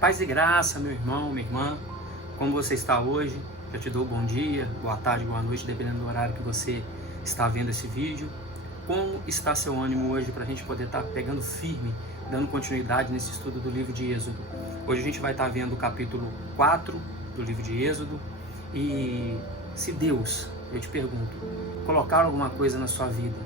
Paz e graça, meu irmão, minha irmã. Como você está hoje? Já te dou bom dia, boa tarde, boa noite, dependendo do horário que você está vendo esse vídeo. Como está seu ânimo hoje para a gente poder estar pegando firme, dando continuidade nesse estudo do livro de Êxodo? Hoje a gente vai estar vendo o capítulo 4 do livro de Êxodo. E se Deus, eu te pergunto, colocar alguma coisa na sua vida,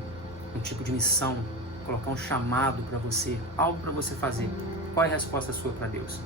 um tipo de missão, colocar um chamado para você, algo para você fazer, qual é a resposta sua para Deus?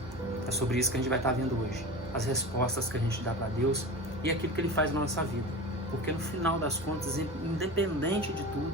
É sobre isso que a gente vai estar vendo hoje. As respostas que a gente dá para Deus e aquilo que Ele faz na nossa vida. Porque no final das contas, independente de tudo,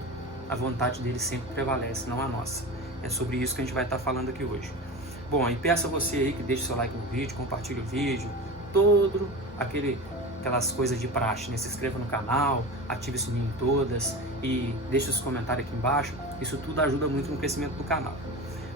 a vontade dele sempre prevalece, não a nossa. É sobre isso que a gente vai estar falando aqui hoje. Bom, e peço a você aí que deixe seu like no vídeo, compartilhe o vídeo, todo aquelas coisas de praxe, né? Se inscreva no canal, ative o sininho em todas e deixe os comentários aqui embaixo. Isso tudo ajuda muito no crescimento do canal.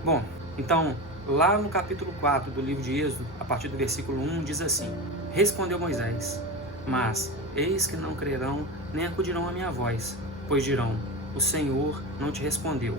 Bom, então, lá no capítulo 4 do livro de Êxodo, a partir do versículo 1, diz assim: Respondeu Moisés, mas eis que não crerão, nem acudirão à minha voz, pois dirão, o Senhor não te respondeu.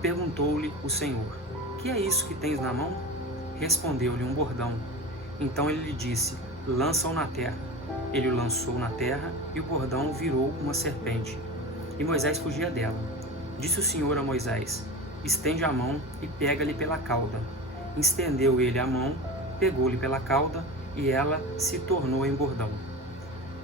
Perguntou-lhe o Senhor, que é isso que tens na mão? Respondeu-lhe um bordão. Então ele lhe disse, lança-o na terra. Ele o lançou na terra, e o bordão virou uma serpente. E Moisés fugia dela. Disse o Senhor a Moisés, estende a mão e pega-lhe pela cauda. Estendeu ele a mão, pegou-lhe pela cauda, e ela se tornou em bordão.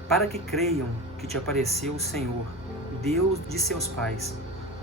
Para que creiam que te apareceu o Senhor, Deus de seus pais,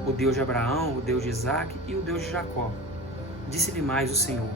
o Deus de Abraão, o Deus de Isaque e o Deus de Jacó. Disse-lhe mais o Senhor,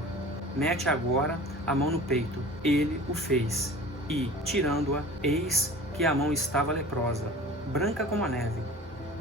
mete agora a mão no peito. Ele o fez, e, tirando-a, eis que a mão estava leprosa, branca como a neve.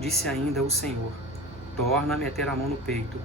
Disse ainda o Senhor, torna a meter a mão no peito.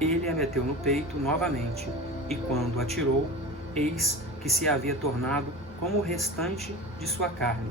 Ele a meteu no peito novamente, e quando a tirou, eis que se havia tornado como o restante de sua carne.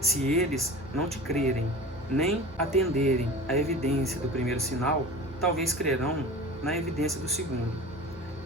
Se eles não te crerem, nem atenderem à evidência do primeiro sinal, talvez crerão na evidência do segundo.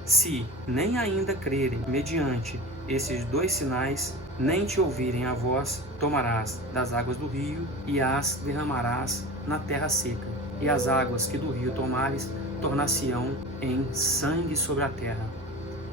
Se nem ainda crerem mediante esses dois sinais, nem te ouvirem a voz, tomarás das águas do rio e as derramarás na terra seca. E as águas que do rio tomares, tornar-se-ão em sangue sobre a terra.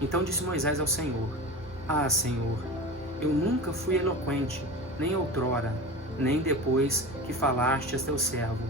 Então disse Moisés ao Senhor, Senhor, eu nunca fui eloquente, nem outrora, nem depois que falaste a teu servo,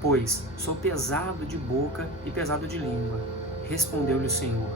pois sou pesado de boca e pesado de língua. Respondeu-lhe o Senhor,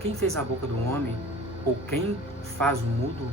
quem fez a boca do homem? Ou quem faz o mudo?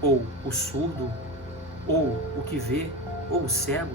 Ou o surdo? Ou o que vê? Ou o cego?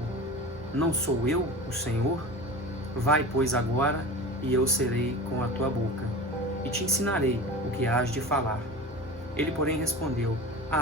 Não sou eu, o Senhor? Vai, pois, agora, e eu serei com a tua boca, e te ensinarei o que hás de falar. Ele, porém, respondeu,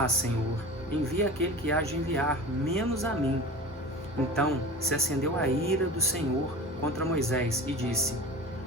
Senhor, envia aquele que hás de enviar, menos a mim. Então se acendeu a ira do Senhor contra Moisés, e disse,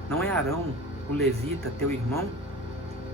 não é Arão, o levita, teu irmão?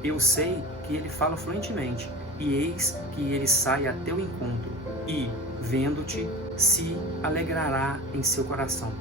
Eu sei que ele fala fluentemente, e eis que ele sai a teu encontro, e, vendo-te, se alegrará em seu coração.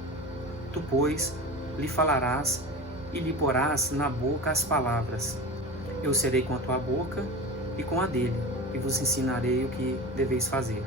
Tu, pois, lhe falarás e lhe porás na boca as palavras. Eu serei com a tua boca e com a dele, e vos ensinarei o que deveis fazer.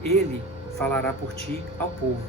Ele falará por ti ao povo.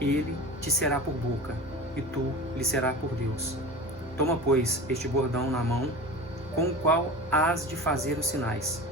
Ele te será por boca, e tu lhe serás por Deus. Toma, pois, este bordão na mão, com o qual hás de fazer os sinais.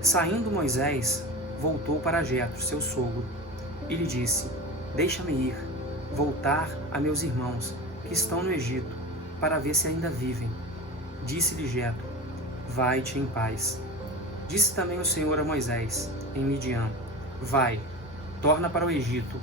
Saindo Moisés, voltou para Jetro, seu sogro, e lhe disse, deixa-me ir, voltar a meus irmãos, que estão no Egito, para ver se ainda vivem. Disse-lhe Jetro, vai-te em paz. Disse também o Senhor a Moisés, em Midian, vai, torna para o Egito,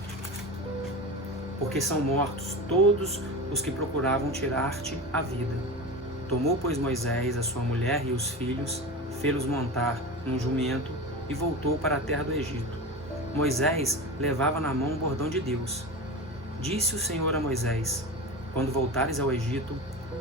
porque são mortos todos os que procuravam tirar-te a vida. Tomou, pois, Moisés a sua mulher e os filhos, fê-los montar num jumento e voltou para a terra do Egito. Moisés levava na mão um bordão de Deus. Disse o Senhor a Moisés, quando voltares ao Egito,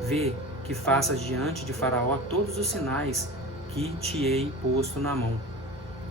vê que faças diante de Faraó todos os sinais que te hei posto na mão.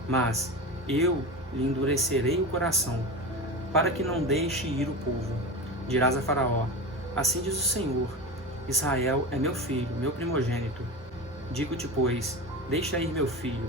Mas eu lhe endurecerei o coração, para que não deixe ir o povo. Dirás a Faraó, assim diz o Senhor, Israel é meu filho, meu primogênito. Digo-te, pois, deixa ir meu filho,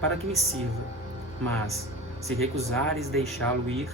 para que me sirva. Mas, se recusares deixá-lo ir,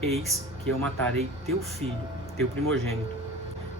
eis que eu matarei teu filho, teu primogênito.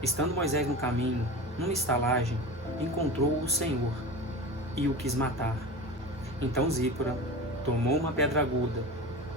Estando Moisés no caminho, numa estalagem, encontrou o Senhor e o quis matar. Então Zípora tomou uma pedra aguda,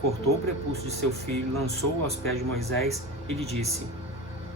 cortou o prepúcio de seu filho, lançou-o aos pés de Moisés e lhe disse: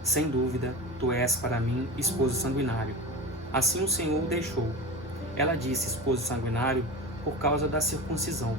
sem dúvida, tu és para mim esposo sanguinário. Assim o Senhor o deixou. Ela disse esposo sanguinário por causa da circuncisão.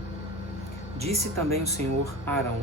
Disse também o Senhor a Arão: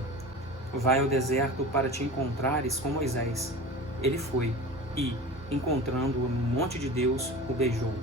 vai ao deserto para te encontrares com Moisés. Ele foi e, encontrando-o no monte de Deus, o beijou.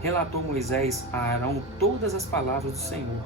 Relatou Moisés a Arão todas as palavras do Senhor,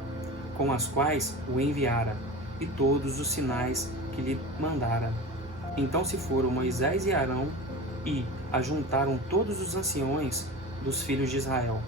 com as quais o enviara, e todos os sinais que lhe mandara. Então se foram Moisés e Arão e ajuntaram todos os anciões dos filhos de Israel.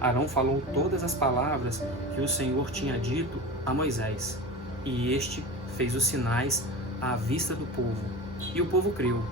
Arão falou todas as palavras que o Senhor tinha dito a Moisés, e este fez os sinais à vista do povo. E o povo creu.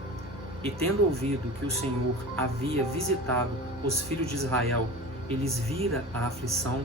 E tendo ouvido que o Senhor havia visitado os filhos de Israel, eles vira a aflição,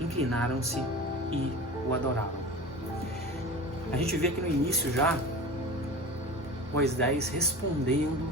inclinaram-se e o adoraram. A gente vê aqui no início já Moisés respondendo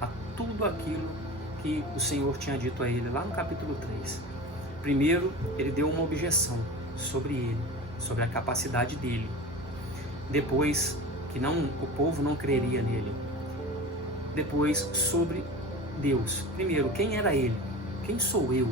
a tudo aquilo que o Senhor tinha dito a ele, lá no capítulo 3. Primeiro, ele deu uma objeção sobre ele, sobre a capacidade dele. Depois, que o povo não creria nele. Depois, sobre Deus. Primeiro, quem era ele? Quem sou eu?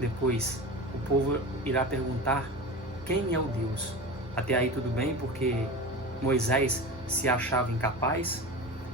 Depois, o povo irá perguntar quem é o Deus. Até aí tudo bem, porque Moisés se achava incapaz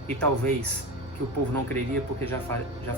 e talvez que o povo não creria porque já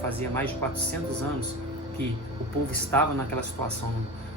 fazia mais de 400 anos que o povo estava naquela situação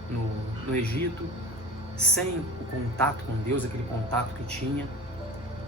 no Egito, sem o contato com Deus, aquele contato que tinha,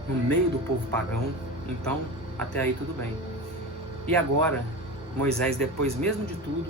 no meio do povo pagão. Então, até aí tudo bem. E agora, Moisés, depois mesmo de tudo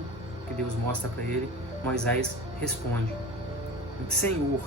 que Deus mostra para ele, Moisés responde: Senhor,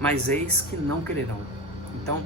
mas eis que não crerão. Então,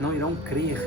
não irão crer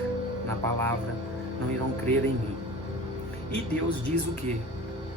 na palavra, não irão crer em mim. E Deus diz o quê?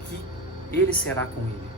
Que ele será com ele.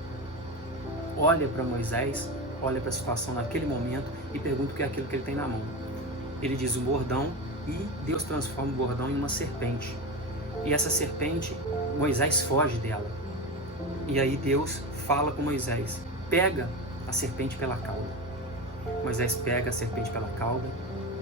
Olha para Moisés, olha para a situação naquele momento e pergunta o que é aquilo que ele tem na mão. Ele diz o bordão e Deus transforma o bordão em uma serpente. E essa serpente, Moisés foge dela. E aí Deus fala com Moisés: pega a serpente pela cauda. Moisés pega a serpente pela cauda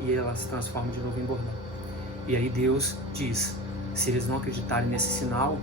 e ela se transforma de novo em bordão. E aí Deus diz: se eles não acreditarem nesse sinal,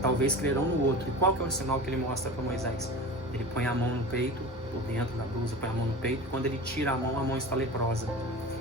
talvez crerão no outro. E qual que é o sinal que ele mostra para Moisés? Ele põe a mão no peito, por dentro da blusa, põe a mão no peito, e quando ele tira a mão está leprosa.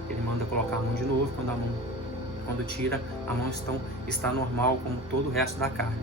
Ele manda colocar a mão de novo, quando tira, a mão está normal, como todo o resto da carne.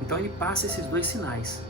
Então ele passa esses dois sinais.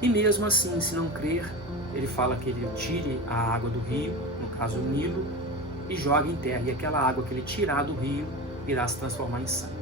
E mesmo assim, se não crer, ele fala que ele tire a água do rio, no caso o Nilo, e joga em terra. E aquela água que ele tirar do rio irá se transformar em sangue.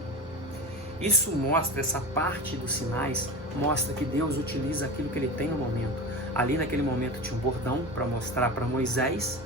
Isso mostra, essa parte dos sinais, mostra que Deus utiliza aquilo que ele tem no momento. Ali naquele momento tinha um bordão para mostrar para Moisés,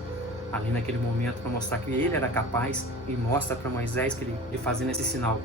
ali naquele momento para mostrar que ele era capaz, e mostra para Moisés que ele fazendo esse sinal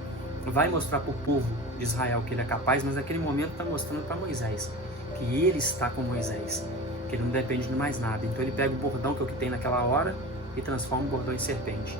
vai mostrar para o povo de Israel que ele é capaz, mas naquele momento está mostrando para Moisés que ele está com Moisés, que ele não depende de mais nada. Então ele pega o bordão que é o que tem naquela hora e transforma o bordão em serpente.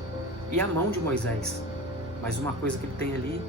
E a mão de Moisés, mais uma coisa que ele tem ali,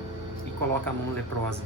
e coloca a mão leprosa.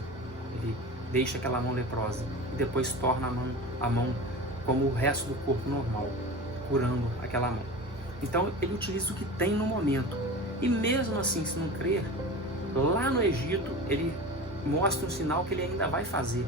Ele deixa aquela mão leprosa e depois torna a mão como o resto do corpo normal, curando aquela mão. Então ele utiliza o que tem no momento. E mesmo assim, se não crer, lá no Egito ele mostra um sinal que ele ainda vai fazer,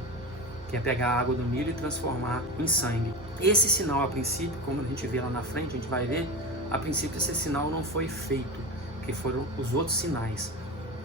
que é pegar a água do Nilo e transformar em sangue. Esse sinal, a princípio, como a gente vê lá na frente, a gente vai ver, a princípio esse sinal não foi feito, que foram os outros sinais.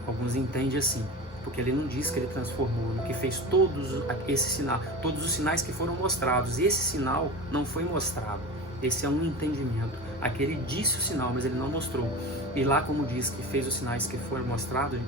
Alguns entendem assim, porque ele não diz que ele transformou, que fez todos os sinais que foram mostrados. E esse sinal não foi mostrado. Esse é um entendimento. Aqui ele disse o sinal, mas ele não mostrou. E lá, como diz que fez os sinais que foram mostrados,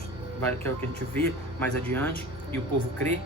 que é o que a gente vê mais adiante, e o povo crê,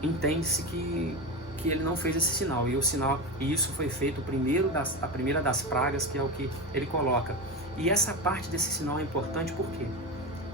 entende-se que ele não fez esse sinal. E isso foi feito a primeira das pragas, que é o que ele coloca. E essa parte desse sinal é importante porque,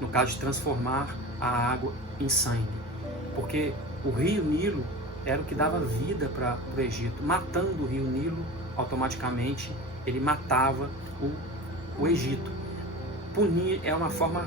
no caso de transformar a água em sangue, porque o rio Nilo era o que dava vida para o Egito. Matando o rio Nilo, automaticamente ele matava o Egito. Punir é uma forma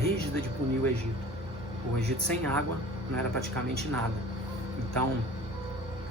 rígida de punir o Egito. O Egito sem água não era praticamente nada. Então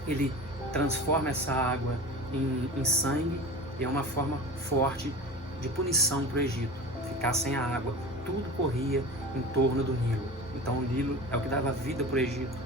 ele transforma essa água em sangue, e é uma forma forte de punição para o Egito, ficar sem a água. Tudo corria em torno do Nilo. Então o Nilo é o que dava vida para o Egito.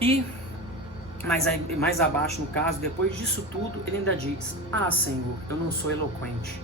E mais abaixo, no caso, depois disso tudo, ele ainda diz: ah, Senhor, eu não sou eloquente.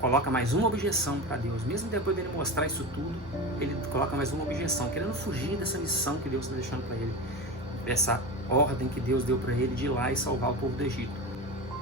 Coloca mais uma objeção para Deus. Mesmo depois dele mostrar isso tudo, ele coloca mais uma objeção, querendo fugir dessa missão que Deus está deixando para ele, essa ordem que Deus deu para ele de ir lá e salvar o povo do Egito.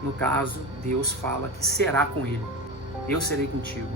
No caso, Deus fala que será com ele: eu serei contigo.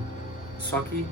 Só que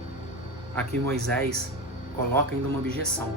aqui Moisés coloca ainda uma objeção.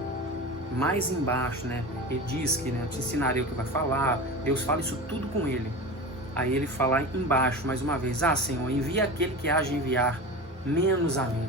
Mais embaixo, né, ele diz que, né, te ensinarei o que vai falar. Deus fala isso tudo com ele. Aí ele fala embaixo, mais uma vez: ah, Senhor, envia aquele que haja enviar, menos a mim.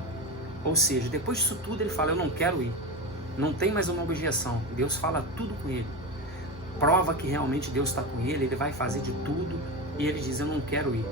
Ou seja, depois disso tudo ele fala: eu não quero ir. Não tem mais uma objeção. Deus fala tudo com ele. Prova que realmente Deus está com ele, ele vai fazer de tudo. E ele diz: eu não quero ir,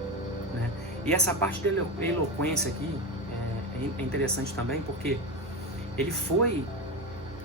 né? E essa parte da eloquência aqui é interessante também, porque ele foi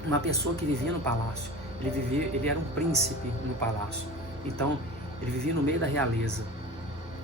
uma pessoa que vivia no palácio. Ele era um príncipe no palácio. Então ele vivia no meio da realeza.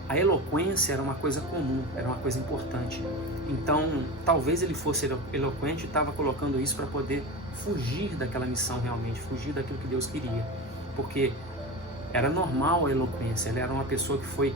A eloquência era uma coisa comum, era uma coisa importante. Então talvez ele fosse eloquente e estava colocando isso para poder fugir daquela missão realmente, fugir daquilo que Deus queria. Porque era normal a eloquência, ele era uma pessoa que foi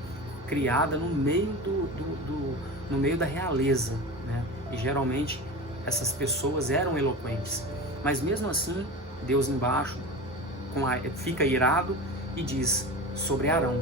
criada no meio no meio da realeza, né? E geralmente essas pessoas eram eloquentes. Mas mesmo assim, Deus embaixo fica irado e diz sobre Arão,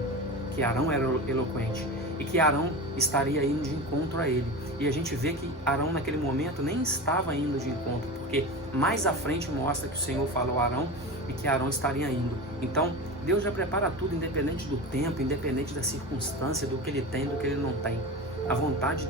que Arão era eloquente e que Arão estaria indo de encontro a ele. E a gente vê que Arão naquele momento nem estava indo de encontro, porque mais à frente mostra que o Senhor falou a Arão e que Arão estaria indo. Então Deus já prepara tudo, independente do tempo, independente da circunstância, do que ele tem, do que ele não tem. A vontade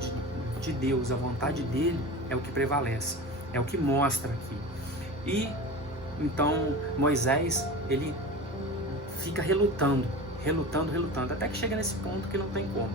de Deus, a vontade dele é o que prevalece, é o que mostra aqui. E então Moisés, ele fica relutando, até que chega nesse ponto que não tem como.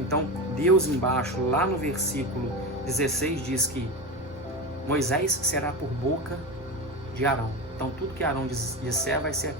Então Deus embaixo, lá no versículo 16, diz que Moisés será por boca de Arão. Então tudo que Arão disser vai ser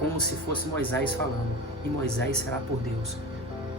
como se fosse Moisés falando, e Moisés será por Deus.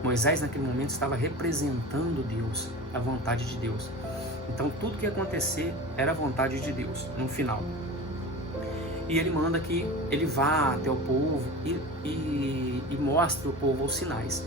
Moisés naquele momento estava representando Deus, a vontade de Deus. Então tudo que ia acontecer era a vontade de Deus no final. E ele manda que ele vá até o povo e mostre ao povo os sinais.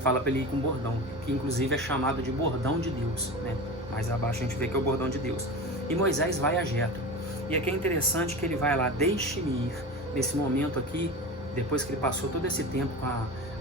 Fala para ele ir com bordão, que inclusive é chamado de bordão de Deus, né? Mais abaixo a gente vê que é o bordão de Deus. E Moisés vai a Jetro. E aqui é interessante que ele vai lá: deixe-me ir. Nesse momento aqui, depois que ele passou todo esse tempo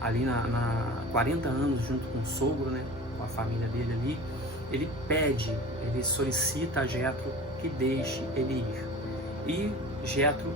ali 40 anos junto com o sogro, né, com a família dele ali, ele solicita a Jetro que deixe ele ir. E Jetro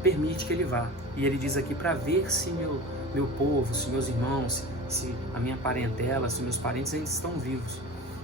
permite que ele vá. E ele diz aqui: para ver se meu povo, se meus irmãos, se a minha parentela, se meus parentes ainda estão vivos.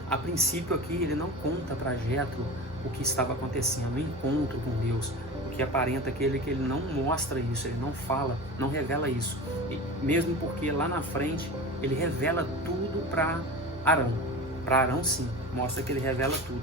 A princípio aqui ele não conta para Jetro o que estava acontecendo, o encontro com Deus. O que aparenta que ele não mostra isso, ele não fala, não revela isso. E mesmo porque lá na frente ele revela tudo para Arão. Para Arão sim, mostra que ele revela tudo.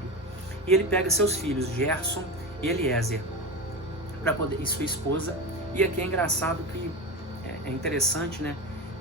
E ele pega seus filhos, Gerson e Eliezer, e sua esposa. E aqui é engraçado que é interessante, né,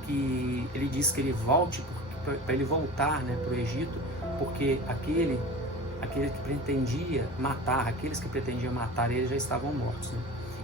que ele diz que ele volte para ele voltar, né, para o Egito, porque aqueles que pretendiam matar ele já estavam mortos, né?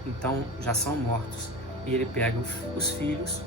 Então já são mortos. E ele pega os filhos,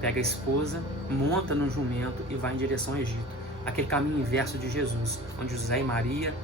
pega a esposa, monta no jumento e vai em direção ao Egito. Aquele caminho inverso de Jesus, onde José e Maria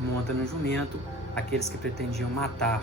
montam no jumento, aqueles que pretendiam matar,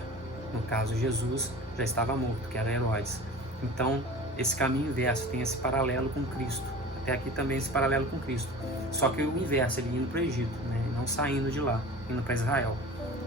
no caso Jesus, já estava morto, que era Herodes. Então esse caminho inverso tem esse paralelo com Cristo. Até aqui também esse paralelo com Cristo. Só que o inverso, ele indo para o Egito, né? Não saindo de lá, indo para Israel.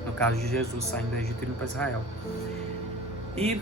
No caso de Jesus, saindo do Egito e indo para Israel. E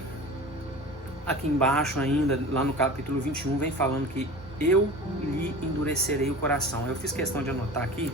aqui embaixo ainda, lá no capítulo 21, vem falando que eu lhe endurecerei o coração. Eu fiz questão de anotar aqui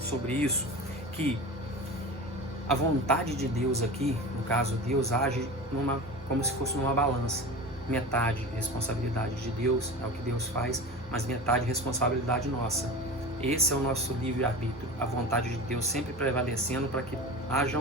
sobre isso, que a vontade de Deus aqui, no caso, Deus age como se fosse numa balança. Metade responsabilidade de Deus, é o que Deus faz, mas metade responsabilidade nossa. Esse é o nosso livre-arbítrio, a vontade de Deus sempre prevalecendo para que haja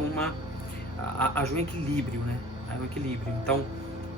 haja um equilíbrio, né? Haja um equilíbrio. Então,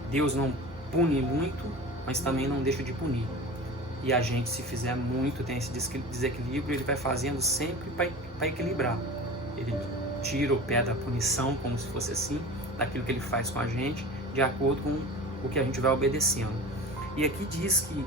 Deus não pune muito, mas também não deixa de punir. E a gente, se fizer muito, tem esse desequilíbrio, ele vai fazendo sempre para equilibrar. Ele tira o pé da punição, como se fosse assim, daquilo que ele faz com a gente, de acordo com o que a gente vai obedecendo. E aqui diz que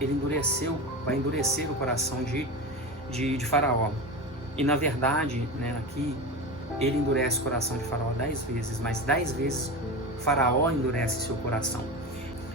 ele vai endurecer o coração de Faraó. E na verdade, né, aqui, ele endurece o coração de Faraó 10 vezes, mas 10 vezes Faraó endurece seu coração.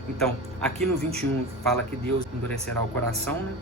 Então, aqui no 21 fala que Deus endurecerá o coração, né?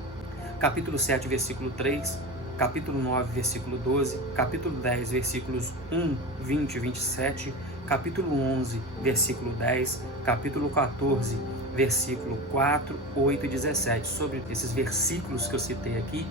Capítulo 7, versículo 3, capítulo 9, versículo 12, capítulo 10, versículos 1, 20 e 27, capítulo 11, versículo 10, capítulo 14, versículo 4, 8 e 17. Sobre esses versículos que eu citei aqui,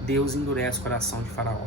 Deus endurece o coração de Faraó.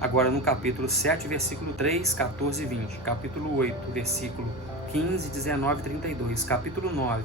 Agora no capítulo 7, versículo 3, 14 e 20, capítulo 8, versículo 15, 19 e 32, capítulo 9,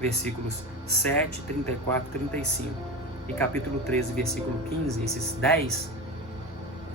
versículos 7, 34 e 35 e capítulo 13, versículo 15, esses 10,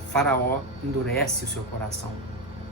Faraó endurece o seu coração.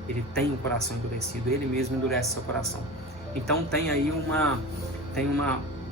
Ele tem o coração endurecido, ele mesmo endurece seu coração. Então tem aí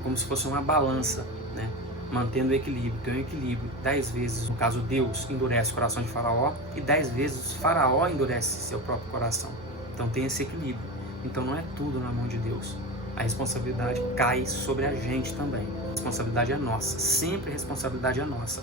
como se fosse uma balança, né? Mantendo o equilíbrio, tem um equilíbrio. 10 vezes, no caso, Deus endurece o coração de Faraó e 10 vezes Faraó endurece seu próprio coração. Então tem esse equilíbrio. Então não é tudo na mão de Deus. A responsabilidade cai sobre a gente também. A responsabilidade é nossa, sempre a responsabilidade é nossa.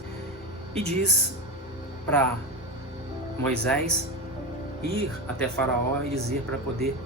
E diz para Moisés ir até Faraó e dizer para poder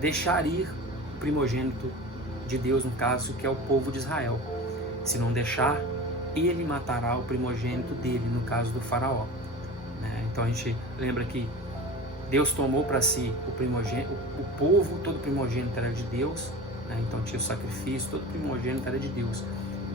deixar ir o primogênito de Deus, no caso, que é o povo de Israel. Se não deixar, ele matará o primogênito dele, no caso do Faraó. Então a gente lembra que Deus tomou para si o primogênito, o povo, todo primogênito era de Deus, né? Então tinha o sacrifício, todo primogênito era de Deus.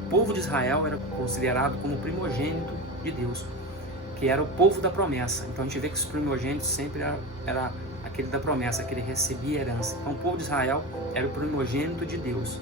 O povo de Israel era considerado como primogênito de Deus, que era o povo da promessa. Então a gente vê que os primogênitos sempre era aquele da promessa, que ele recebia herança. Então o povo de Israel era o primogênito de Deus.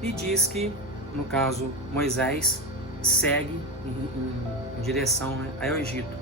E diz que, no caso, Moisés segue em direção, né, ao Egito.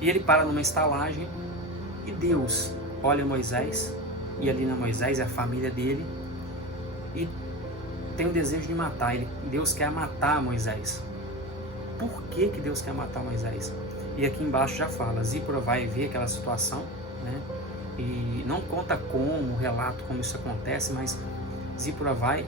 E ele para numa estalagem e Deus olha Moisés, e ali na Moisés é a família dele, e tem o desejo de matar. Deus quer matar Moisés. Por que Deus quer matar Moisés? E aqui embaixo já fala, Zípora vai ver aquela situação, né? E não conta como, relato como isso acontece, mas Zípora vai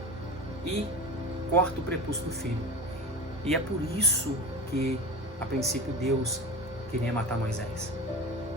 e corta o prepúcio do filho. E é por isso que, a princípio, Deus queria matar Moisés.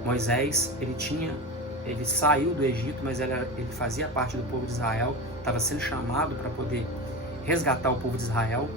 Moisés, ele saiu do Egito, mas ele fazia parte do povo de Israel, estava sendo chamado para poder resgatar o povo de Israel,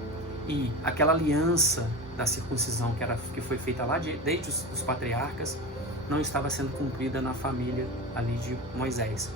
e aquela aliança da circuncisão que foi feita lá desde os patriarcas, não estava sendo cumprida na família ali de Moisés.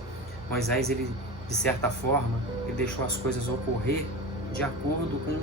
Moisés, ele, de certa forma, ele deixou as coisas ocorrer de acordo com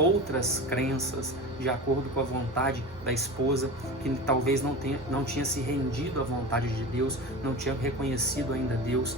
outras crenças, de acordo com a vontade da esposa, que talvez não tinha se rendido à vontade de Deus, não tinha reconhecido ainda Deus.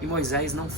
E Moisés não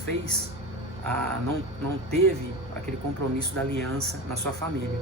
teve aquele compromisso da aliança na sua família.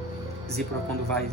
Zípora, quando vai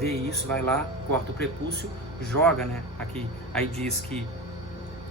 ver isso, vai lá, corta o prepúcio, joga, né? Aqui, aí diz que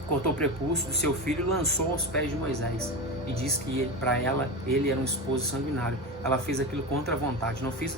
cortou o prepúcio do seu filho e lançou aos pés de Moisés. E diz que para ela, ele era um esposo sanguinário. Ela fez aquilo contra a vontade, não fez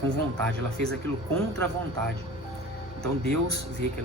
com vontade, ela fez aquilo contra a vontade. Então Deus vê que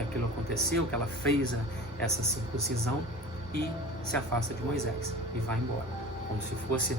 aquilo aconteceu, que ela fez essa circuncisão, e se afasta de Moisés e vai embora, como se fosse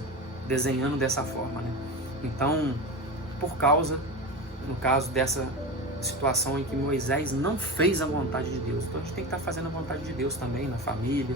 desenhando dessa forma, né? Então, por causa, no caso dessa situação em que Moisés não fez a vontade de Deus, então a gente tem que estar fazendo a vontade de Deus também na família,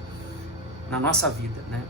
na nossa vida, né?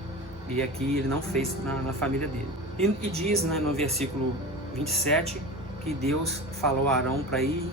E aqui ele não fez na família dele. E diz, né, no versículo 27 que Deus falou a Arão para ir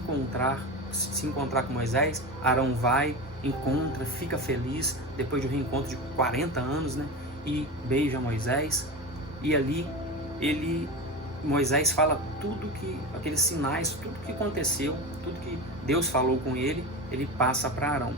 se encontrar com Moisés. Arão vai, encontra, fica feliz depois de um reencontro de 40 anos, né? E beija Moisés. E ali Moisés fala aqueles sinais, tudo que aconteceu, tudo que Deus falou com ele passa para Arão.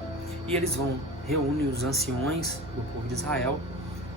E eles reúnem os anciões do povo de Israel,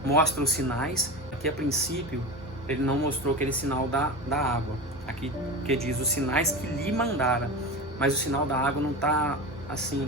mostram os sinais. Aqui a princípio ele não mostrou aquele sinal da água, aqui que diz os sinais que lhe mandara, mas o sinal da água não está assim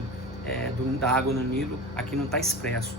da água no Nilo, aqui não está expresso.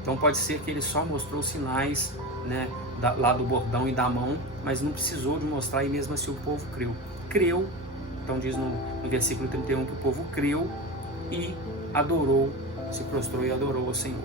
Então pode ser que ele só mostrou sinais, né, lá do bordão e da mão, mas não precisou de mostrar, e mesmo assim o povo creu. Então diz no versículo 31 que o povo creu e adorou, se prostrou e adorou ao Senhor.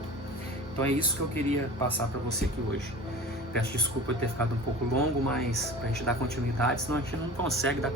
Então é isso que eu queria passar para você aqui hoje. Peço desculpa por ter ficado um pouco longo, mas para a gente dar continuidade, senão a gente não consegue dar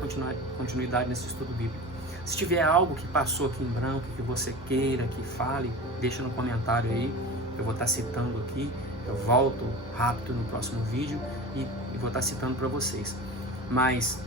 continuidade nesse estudo bíblico. Se tiver algo que passou aqui em branco, que você queira que fale, deixa no comentário aí, eu vou estar citando aqui, eu volto rápido no próximo vídeo e vou estar citando para vocês. Mas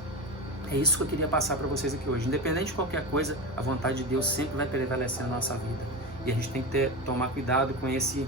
é isso que eu queria passar para vocês aqui hoje. Independente de qualquer coisa, a vontade de Deus sempre vai prevalecer na nossa vida. E a gente tem que tomar cuidado com esse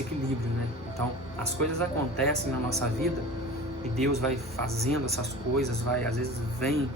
equilíbrio, né? Então, as coisas acontecem na nossa vida e Deus vai fazendo essas coisas, às vezes vem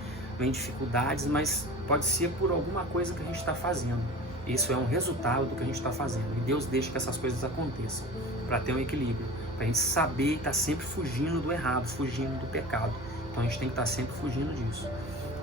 dificuldades, mas pode ser por alguma coisa que a gente está fazendo. Isso é um resultado do que a gente está fazendo. E Deus deixa que essas coisas aconteçam para ter um equilíbrio, para a gente saber estar sempre fugindo do errado, fugindo do pecado. Então a gente tem que estar sempre fugindo disso,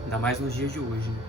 ainda mais nos dias de hoje, né?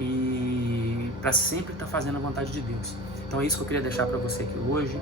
E para sempre estar fazendo a vontade de Deus. Então é isso que eu queria deixar para você aqui hoje.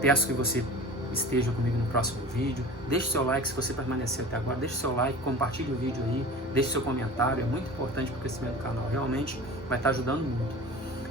Peço que você esteja comigo no próximo vídeo. Deixe seu like se você permaneceu até agora. Deixe seu like, compartilhe o vídeo aí, deixe seu comentário. É muito importante para o crescimento do canal. Realmente vai estar ajudando muito.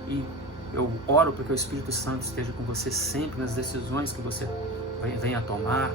E eu oro para que o Espírito Santo esteja com você sempre nas decisões que você venha a tomar,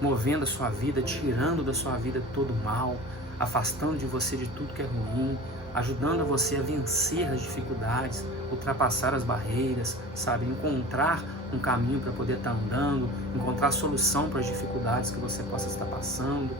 movendo a sua vida, tirando da sua vida todo o mal, afastando de você de tudo que é ruim, ajudando você a vencer as dificuldades, ultrapassar as barreiras, sabe? Encontrar um caminho para poder estar andando, encontrar solução para as dificuldades que você possa estar passando,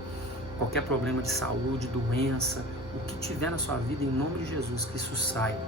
qualquer problema de saúde, doença, o que tiver na sua vida, em nome de Jesus, que isso saia,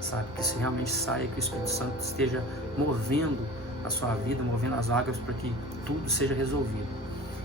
sabe? Que isso realmente saia, que o Espírito Santo esteja movendo a sua vida, movendo as águas para que tudo seja resolvido.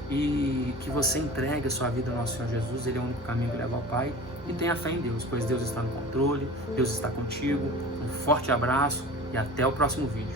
E que você entregue a sua vida ao nosso Senhor Jesus. Ele é o único caminho que leva ao Pai, e tenha fé em Deus, pois Deus está no controle, Deus está contigo. Um forte abraço e até o próximo vídeo.